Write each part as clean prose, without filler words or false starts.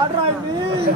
काढ राहिली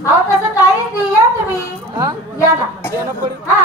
अहो तसं काही नाही या तुम्ही या ना हा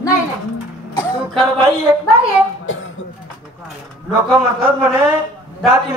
नाही नाही तू खर बाई एक बाई आहे लोक म्हणतात म्हणे दादी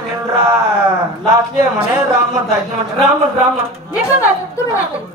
लाटले म्हणे राम म्हणतात म्हणे राम राम निघून जा तुम्ही नाही करू.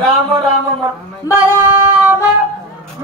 राम राम मराम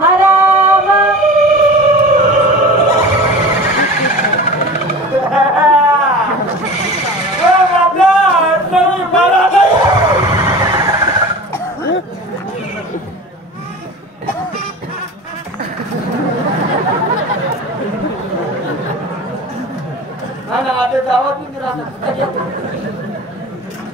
मराम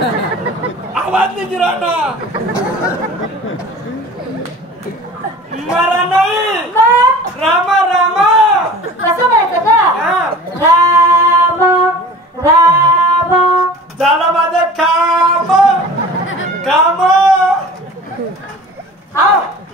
आवाज नाही गिराना मरा नाही रामा रामा कसं म्हणायचं का राम राम झालं माझं काम काम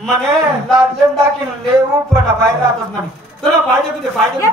म्हणे लाटले टाकीन लेऊ फटा बाहेर राहतात म्हणे तुला पाहिजे कुठे पाहिजे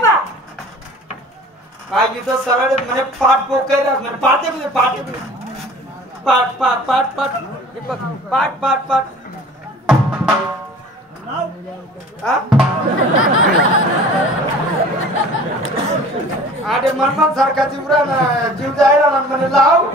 पाहिजे तर सरळ म्हणे पाठ पोकाय राहत म्हणे पाठे कुठे पाठे कुठे पाठ पाठ पाठ पाठ पाठ पाठ पाठ अरे मनमान सारखा जीवरा ना जीव जायला ना म्हणे लाव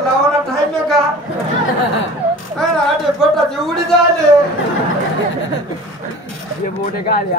लावला टाइम आहे का अरे पोटाची उडी झाले ये मोठे गाडी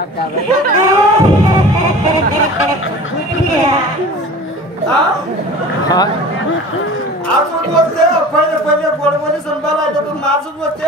अजून बोलते पहिले पहिले गोडमध्ये संभाळायचं तू माझच बोलते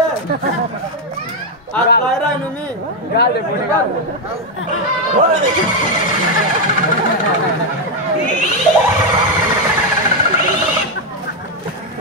आज काय राहिलो मी गाडी मोठे गाडी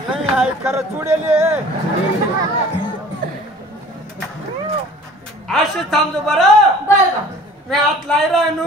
नाही आहे खरं चुडेले अशी थांबतो बरं बरं मी आत लाई राहिलो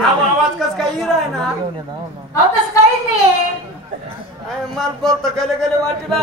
आवाज कस काही राह ना अहो तसं काहीच नाहीये मला बोलतो गेले गेले वाटी ना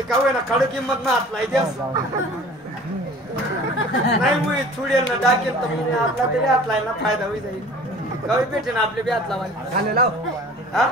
का ना खड किंमत ना हात लाई द्यास नाही मुळी चुडेल ना टाकेल तर मी आपला तरी हात लायला फायदा होईल जाईल कवी भेटे ना आपले बी हात लावायला लाव हा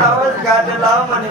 आवाज गाडले लाव म्हणे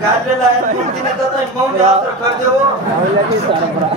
गाडलेला आहे तिने तर मौन कर देव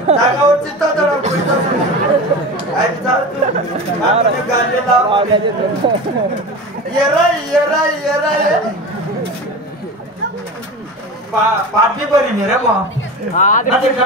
जागावर चित्ता गाडले लाव ये पाठी बरी नाही रे बा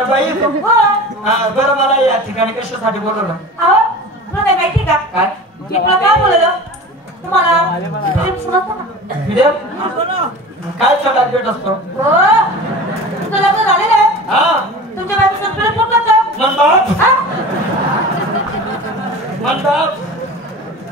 बाई बरं मला या ठिकाणी कशासाठी बोलवलं अहो तुला काय माहिती का काय मी तुला काय बोललो तुम्हाला प्रेम समजतं का काय सगळ्यात भेट असतो हो तुझं लग्न झालेलं आहे हा तुमच्या बायकोचं प्रेम कोण करतं म्हणतात हा? म्हणतात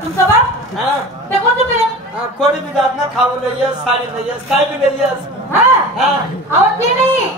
तुमचा बाप हा ते कोणतं प्रेम कोणी बी जात ना खावलं येस साडीला येस काय बी येस हा हा अहो ते नाही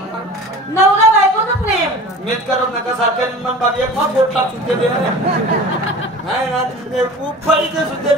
नवरा बायकोचं प्रेम मीच करत नका सारख्या मन बाबी एक मग बोट टाकून दिले नाही ना खूप पाहिजे सुद्धा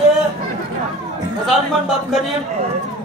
असं मन बाप करीन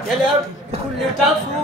गेल्यावर खुल्ली टाकू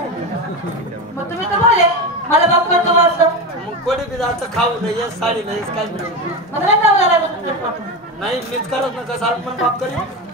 मग तुम्ही तर बोलले मला बाप करतो असं मग कोणी बी जायचं खावलं येस साडीला येस काय बी मला नाही नवरा बायकोचं प्रेम पटलं. नाही मीच करत नका सारखं मन बाप करीन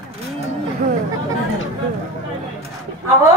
अहो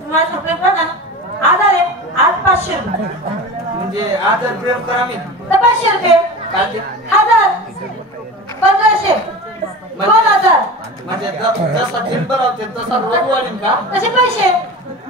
तुम्हाला प्रेम करा आधार आहे आज 500 रुपये म्हणजे आदर प्रेम करा मी तर 500 रुपये काय ते 1000 1500 2000 म्हणजे जसा दिन बनवते तसा रोज वाढीन का तसे पैसे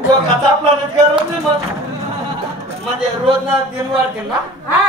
खाता आपला गरज नाही मग म्हणजे रोज ना दिन वाढतील ना हा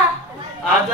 आज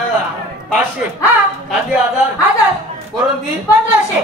500 हा आधी 1000 करून दी 1500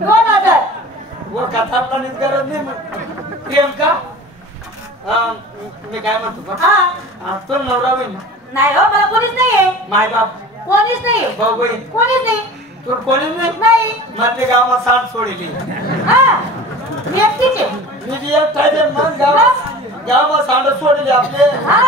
2000 व कथा आपला गरज नाही मग प्रेम का मी काय म्हणतो का हा तो नवरा बहीण नाही हो मला कोणीच नाहीये माय बाप कोणीच नाहीये भाऊ बहीण कोणीच नाही तू कोणीच नाही नाही मधले गावात सांड सोडली हा मी एकटीच आहे मी जी एक टायचे मग गावात सांड सोडली आपले हा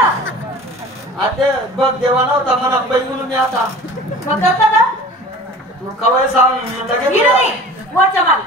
आता बघ देवा नव्हता म्हणा बैगुन मी आता मग करता का तू कवय सांग लगेच गिर नाही वरच्या माल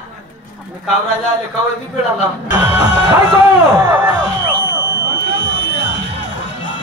मी कावराजा आले कवय बी पिळाला बायको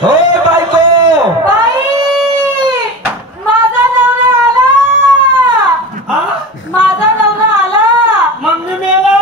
हो बायको बाई माझा नवरा आला हा माझा नवरा आला मम्मी मेला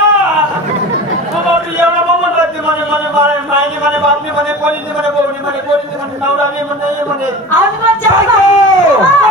बाबा एवढा मम्मन राहते म्हणे म्हणे मायने म्हणे बापने म्हणे पोलीने म्हणे भाऊने म्हणे पोलीने म्हणे नवरा बी म्हणे हे म्हणे आज मग चहा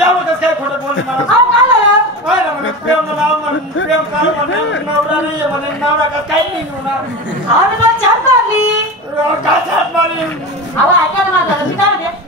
यावं कसं काय खोटं बोलते मला काय ना म्हणे प्रेम नाव म्हणे प्रेम कर म्हणे नवरा नाही म्हणे नवरा का काही नाही होणार काय छात मारी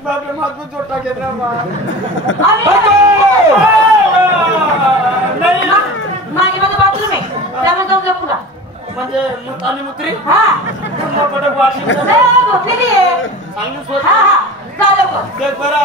बापरे माझं जोटा घेत ना नाही म्हणजे मुतानी मुत्री पटक वाशी सांगू सोड देख बरं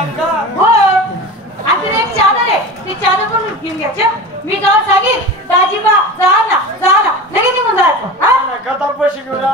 आमका एक चादर आहे ती चादर पण घेऊन घ्यायची मी जेव्हा सांगेन दाजीबा जा ना लगेच निघून जायचं हा कथा पैसे घेऊन जा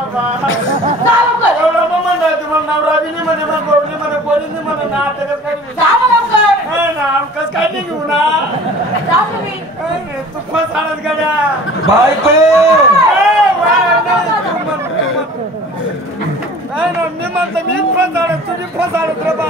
लवकर एवढं मग म्हणताय तुम्हाला नवरा बी नाही म्हणे मग भाऊनी म्हणे पोलीने म्हणे ना त्याच्यात काही नाही जा ना लवकर ना आमकाच काही नाही घेऊ ना जा तुम्ही तू पण सांगत गाड्या बायको नाही ना मी म्हणतो मी फसाडत तुम्ही फसाडत रे बा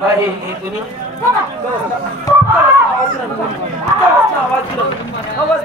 बाई तुम्ही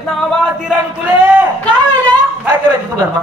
आवाज दिला तुले काय करायचं तू घरमा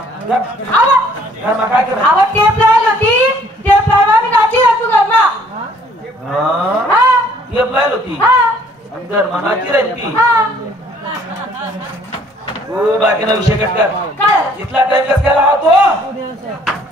काय करायचं टेप लावली होती टेप लावा मी नाची तू घरमा टेप लावली होती घरमा नाची राहिली तू बाकीना विषय कट कर इथला टाइम कस काय लावा तो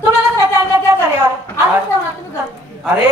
तुम्हाला काय टाइम काय करेल आजच ना तुम्ही घर अरे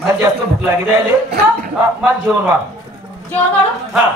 मला जास्त भूक लागी जायले मला जेवण वाढ जेवण वाढू हा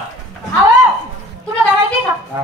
तुला काय माहिती का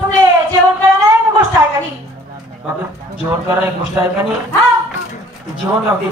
तुमले जेवण करायला एक गोष्ट आहे का नाही जेवण करणं एक गोष्ट आहे का नाही हा जेवण लावते